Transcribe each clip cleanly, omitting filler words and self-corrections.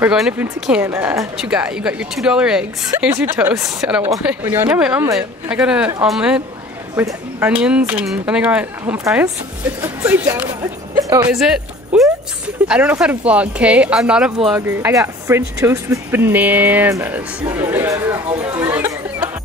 We're going to punta cana. What you got? You got your $2 eggs. Here's your toast. I don't want it. When you're on my omelet. I got an omelet with onions and then I got home fries. It's upside down. Oh, is it? Whoops. I don't know how to vlog, okay? I'm not a vlogger. I got French toast with bananas.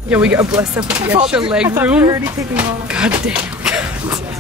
Yo, we got blessed up with the extra leg room. We're already taking off. God damn.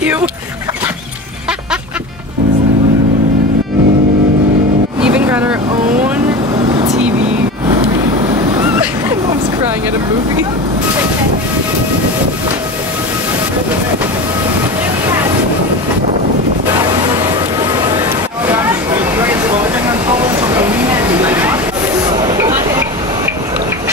Ew. Even got our own TV. Mom's crying at a movie.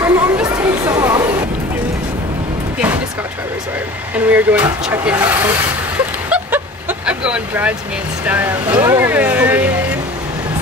My mom just takes off. Yeah, we just got to our resort and we are going to check in now. I'm going bridesmaid style. Okay.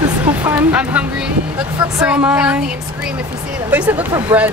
This is so fun. I'm hungry. Look for bread, Kathy, and scream if you see them. They said look for bread.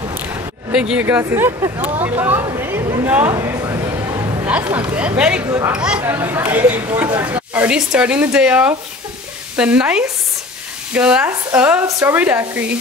Thank you, gracias. No. That's not good. Very good. Already starting the day off. The nice glass of strawberry daiquiri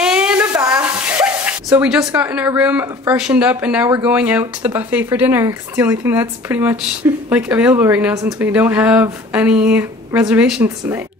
and a bath. So we just got in our room, freshened up, and now we're going out to the buffet for dinner. It's the only thing that's pretty much like available right now since we don't have any reservations tonight.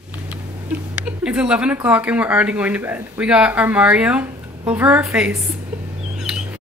It's 11 o'clock and we're already going to bed. We got our Mario over our face.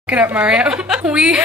Get up, Mario. We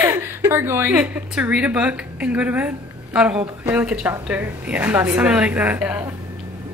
are going to read a book and go to bed. Not a whole book. Maybe like a chapter. Yeah, not either. something like that. Yeah.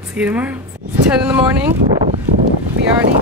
See you tomorrow. It's 10 in the morning. We already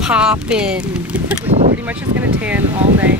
popping. Pretty much just gonna tan all day.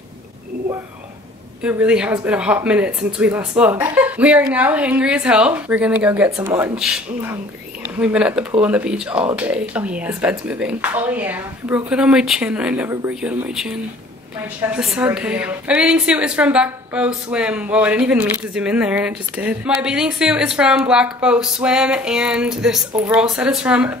Wow. It really has been a hot minute since we last vlogged. We are now hungry as hell. We're gonna go get some lunch. I'm hungry. We've been at the pool and the beach all day. Oh yeah. This bed's moving. Oh yeah. I broke it on my chin and I never break it on my chin. My chest It's a sad day. My bathing suit is from Black Bow Swim. Whoa, I didn't even mean to zoom in there and it just did. My bathing suit is from Black Bow Swim and this overall set is from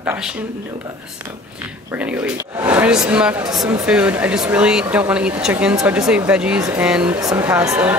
Fashion Nova. So we're gonna go eat. I just mucked some food. I just really don't want to eat the chicken, so I just ate veggies and some pasta.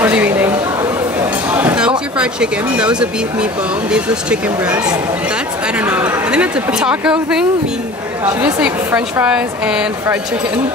What are you eating? That was your fried chicken. That was a beef meatball. This was chicken breast. That's, I don't know. I think that's a beef. Taco thing? Bean. She just ate french fries and fried chicken.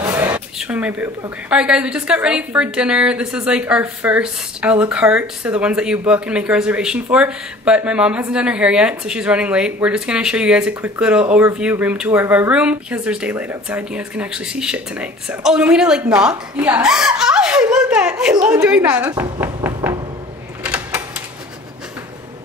Showing my boob, okay. All right guys, we just got ready for dinner. This is like our first a la carte, so the ones that you book and make a reservation for, but my mom hasn't done her hair yet, so she's running late. We're just gonna show you guys a quick little overview room tour of our room because there's daylight outside. You guys can actually see shit tonight, so. Oh, don't we need to like knock? Yeah. Ah, I love that. I love doing that.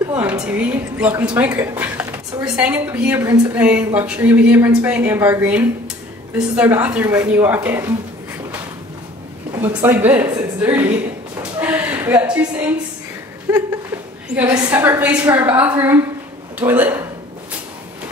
Hello TV, welcome to my crib. So we're staying at the Bahia Principe, luxury Bahia Principe, Ambar Green. This is our bathroom when you walk in. It looks like this, it's dirty. We got 2 sinks. We got a separate place for our bathroom, a toilet.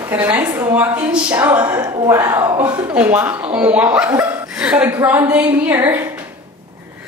Got a nice little walk-in shower. Wow. Wow. Wow. Got a grande mirror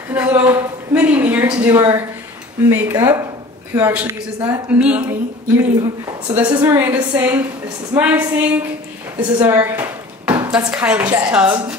and a little mini mirror to do our makeup. Who actually uses that? Me. Not me. You do. So this is Miranda's sink. This is my sink. This is our. That's Kylie's tub.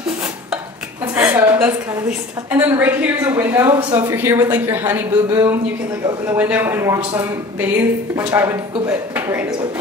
That's my tub. That's Kylie's tub. And then right here is a window. So if you're here with like your honey boo boo, you can like open the window and watch them bathe, which I would do, but Miranda's with me.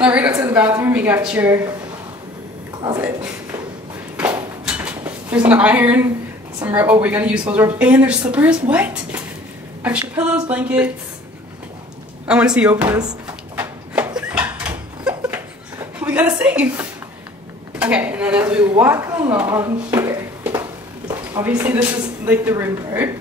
Now right outside the bathroom, we got your closet. There's an iron, some rope. Oh, we gotta use those ropes. And there's slippers. What? Extra pillows, blankets. I want to see you open this. We got a safe. Okay, and then as we walk along here, obviously this is like the room part.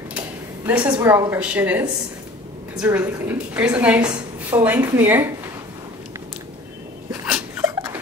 This is where all of our shit is, because we're really clean. Here's a nice full-length mirror.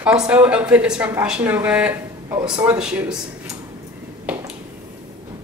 Also, outfit is from Fashion Nova. Oh, so are the shoes.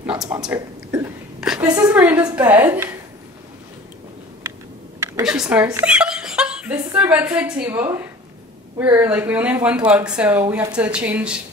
Not sponsored. This is Miranda's bed, where she snores. This is our bedside table. We only have 1 plug, so we have to change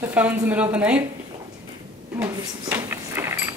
the phones in the middle of the night. Oh, there's some snacks.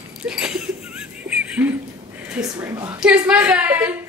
Taste the rainbow. Here's my bed.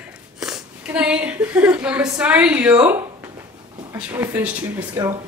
Good night. Then beside you, I should probably finish chewing my skill.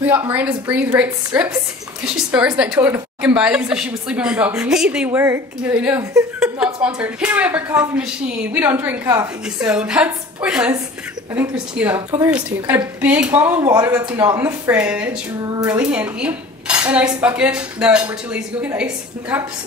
We got Miranda's breathe right strips because she snores and I told her to fucking buy these if she was sleeping on the balcony. Hey, they work. Yeah, they do. Not sponsored. Here we have our coffee machine. We don't drink coffee, so that's pointless. I think there's tea though. Oh, there is tea. Got a big bottle of water that's not in the fridge. Really handy. A nice bucket that we're too lazy to go get ice. Some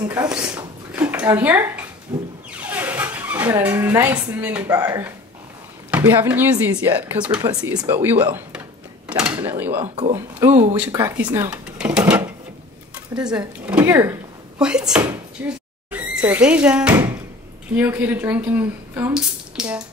cups. Down here, we got a nice mini bar. We haven't used these yet because we're pussies, but we will. Definitely will. Cool. Ooh, we should crack these now. What is it? Beer. What? Cheers. Cerveja. Are you okay to drink and film? Yeah.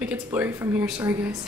It gets blurry from here. Sorry, guys.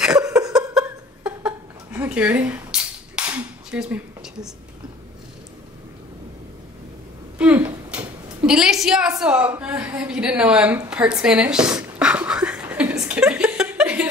Okay, ready? Cheers, me. Cheers. Delicioso! If you didn't know, I'm part Spanish. I'm just kidding.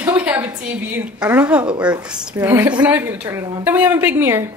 Then we have a TV. I don't know how it works, to be honest. We're not even gonna turn it on. Then we have a big mirror.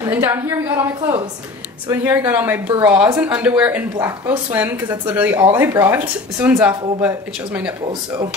And then down here we got all my clothes. So in here I got all my bras and underwear and black bow swim because that's literally all I brought. This one's awful, but it shows my nipples, so.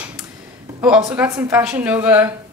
Oh, also got some Fashion Nova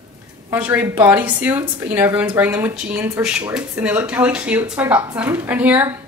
lingerie bodysuits, but you know, everyone's wearing them with jeans or shorts and they look hella cute, so I got some. And here,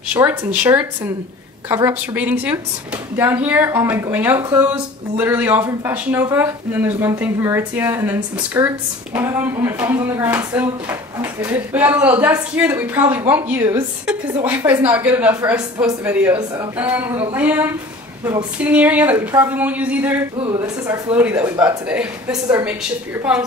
shorts and shirts and cover-ups for bathing suits. Down here, all my going out clothes, literally all from Fashion Nova. And then there's one thing from Aritzia and then some skirts. One of them, oh, my phone's on the ground still. That's good. We got a little desk here that we probably won't use because the Wi-Fi's not good enough for us to post a video, so. And a little lamp, little sitting area that we probably won't use either. Ooh, this is our floaty that we bought today. This is our makeshift beer pong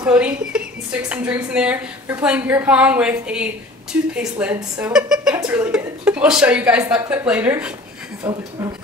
floaty. Stick some drinks in there. We're playing beer pong with a toothpaste lid, so that's really good. We'll show you guys that clip later. I'll film it tomorrow.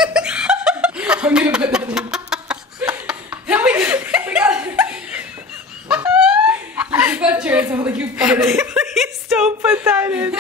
I'm gonna put that in. Then we got you got yours, I'm like, you farted. Please don't put that in.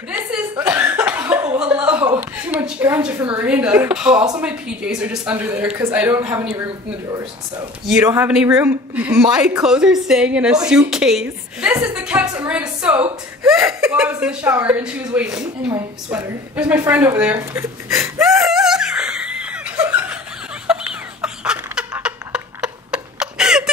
This is, oh, hello. Too much ganja for Miranda. Oh, also my PJs are just under there because I don't have any room in the drawers, so. You don't have any room? My clothes are staying in a suitcase. This is the couch that Miranda soaked while I was in the shower and she was waiting. And my sweater. There's my friend over there. Did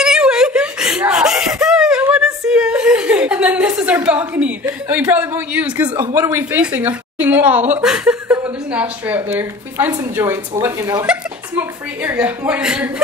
he wave? Yeah. I want to see it. And then this is our balcony that we probably won't use because what are we facing? A f***ing wall. Oh, there's an ashtray out there. If we find some joints, we'll let you know. Smoke-free area. Why is there?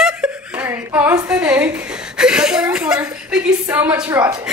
Alright. Oh, aesthetic. That's our room tour. Thank you so much for watching.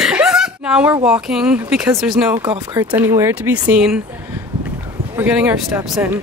Now we're walking because there's no golf carts anywhere to be seen. We're getting our steps in.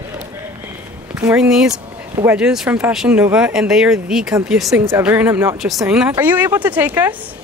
I'm wearing these wedges from Fashion Nova and they are the comfiest things ever, and I'm not just saying that. Are you able to take us?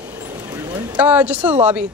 Just to the lobby.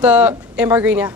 The amber green, yeah.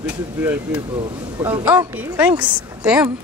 This is VIP, bro. Oh, thanks. Damn.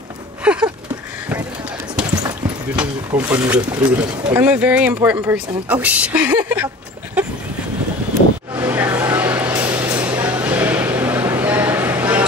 This is the company that's privileged. I'm a very important person. Oh, shut up.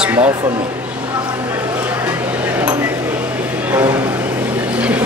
Small for me.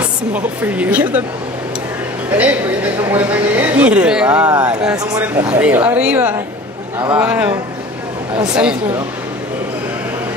Small for you. You have the Arriba. Wow. Centro.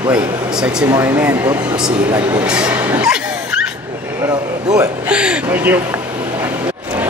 Wait, sexy movimiento. Así, like this. Pero, do it. Thank you.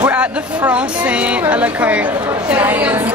We're at the Francais a la carte.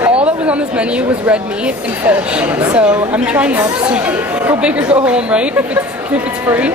All that was on this menu was red meat and fish. So I'm trying lobster. Go big or go home, right? If it's free.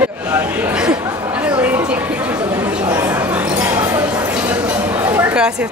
Gracias.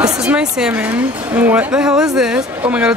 This is my salmon. What the hell is this? Oh my god,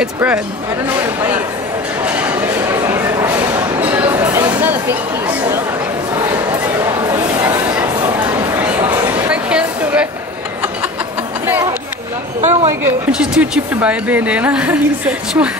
it's bread. I don't know what to bite. And it's not a big piece, so. I can't do it. I don't like it. And she's too cheap to buy a bandana. You said she wanted.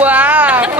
Wow.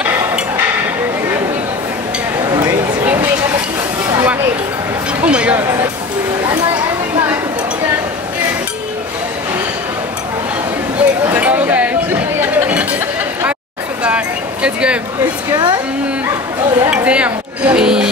Oh my god. Okay. I with that. It's good. It's good? Damn.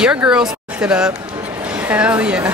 Your girls f***ed it up. Hell yeah.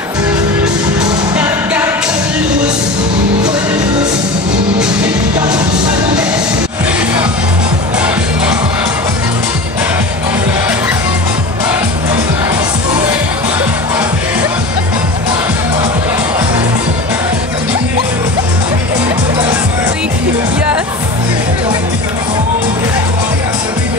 Yes.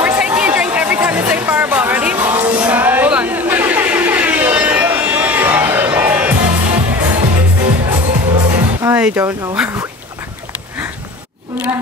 We're taking a drink every time they say fireball. Ready? Hold on. I don't know where we are.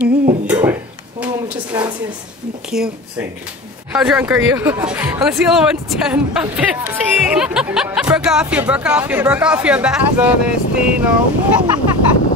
Enjoy. Oh, muchas gracias. Thank you. Thank you. How drunk are you? On a scale of 1 to 10, I'm 15. Broke off your back.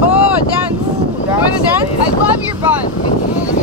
Oh, dance. You wanna dance? I love your butt.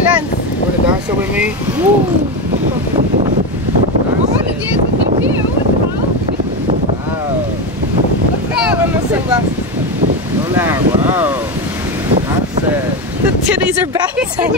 Dance. You wanna dance with me? I wanna dance with you too. What's wrong? Wow. Let's go. I'm gonna sunglasses. Hola, wow. That's it. The titties are bouncing.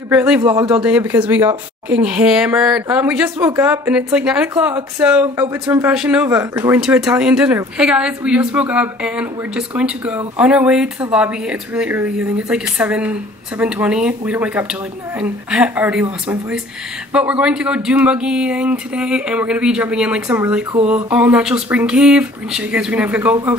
We barely vlogged all day because we got fucking hammered. We just woke up and it's like 9 o'clock, so outfits from Fashion Nova. We're going to Italian dinner. Hey guys, we just woke up and we're just going to go on our way to the lobby. It's really early. I think it's like 7:20. We don't wake up till like 9. I already lost my voice. But we're going to go dune buggying today and we're gonna be jumping in like some really cool all natural spring cave. We're gonna show you guys. We're gonna have the GoPro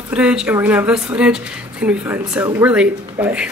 footage and we're gonna have this footage. It's gonna be fun. So we're late. Bye.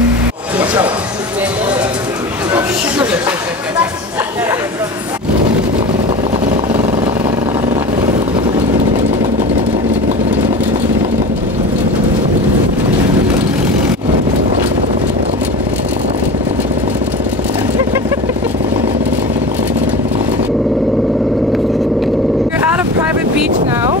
Beach now.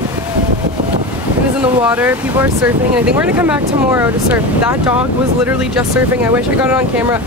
It is in the water. People are surfing and I think we're gonna come back tomorrow to surf. That dog was literally just surfing. I wish I got it on camera.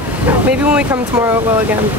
Maybe when we come tomorrow it will again.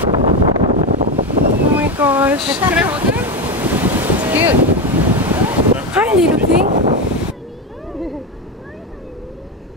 Oh my gosh. Can I hold it? It's cute. Hi little thing.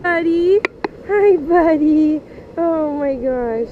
Buddy. Hi buddy. Oh my gosh.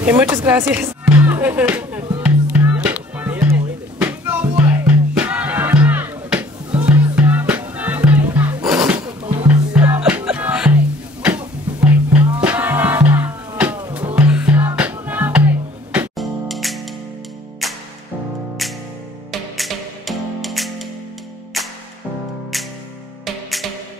Okay, muchas gracias.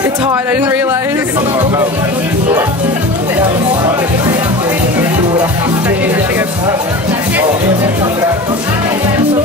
It's hot, I didn't realize. It's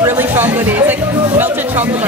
really chocolatey. It's like melted chocolate.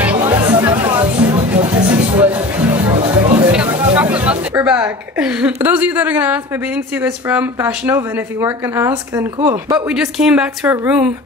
We're back. For those of you that are gonna ask, my bathing suit is from Fashion Nova, and if you weren't gonna ask, then cool. But we just came back to our room,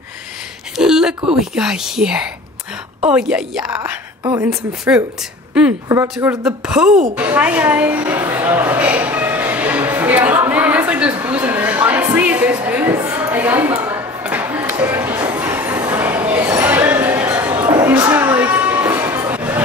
and look what we got here. Oh yeah, yeah. Oh, and some fruit. We're about to go to the pool. Hi guys. Yeah, it's like there's booze in there. Honestly, there's booze. I got mama. I'm just gonna like.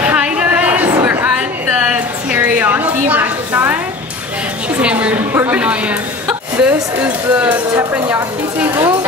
Hi guys, we're at the teriyaki restaurant. She's hammered. I'm not yet. This is the teppanyaki table.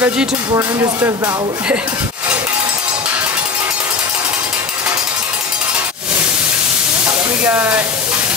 Veggie tempura just devoured it. We got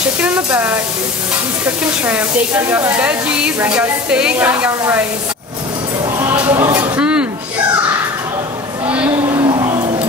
chicken in the back, he's cooking shrimp, we got veggies, we got steak, and we got rice.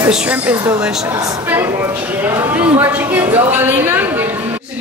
The shrimp is delicious. More chicken?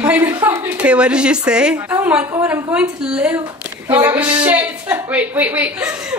I know. Okay, what did you say? Oh my god, I'm going to the loo. Oh shit! Wait.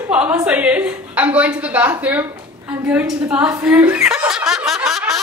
What am I saying? I'm going to the bathroom. I'm going to the bathroom.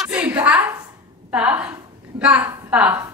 Say bath? Bath? Bath. Bath.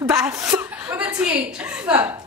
Bath. With a TH. Bath.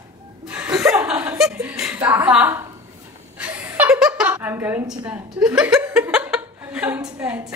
Bath. I'm going to bed. I'm going to bed.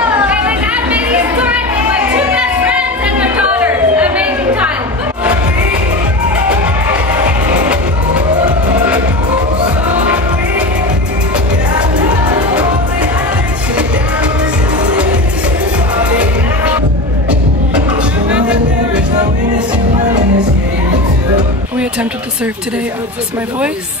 attempted to surf today. I lost my voice.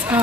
So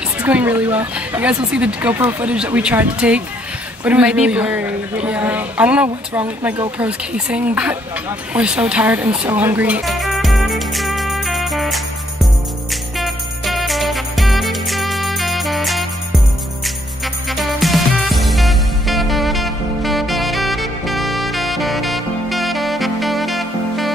this is going really well. You guys will see the GoPro footage that we tried to take, but it might be blurry. Yeah, I don't know what's wrong with my GoPro's casing, but we're so tired and so hungry.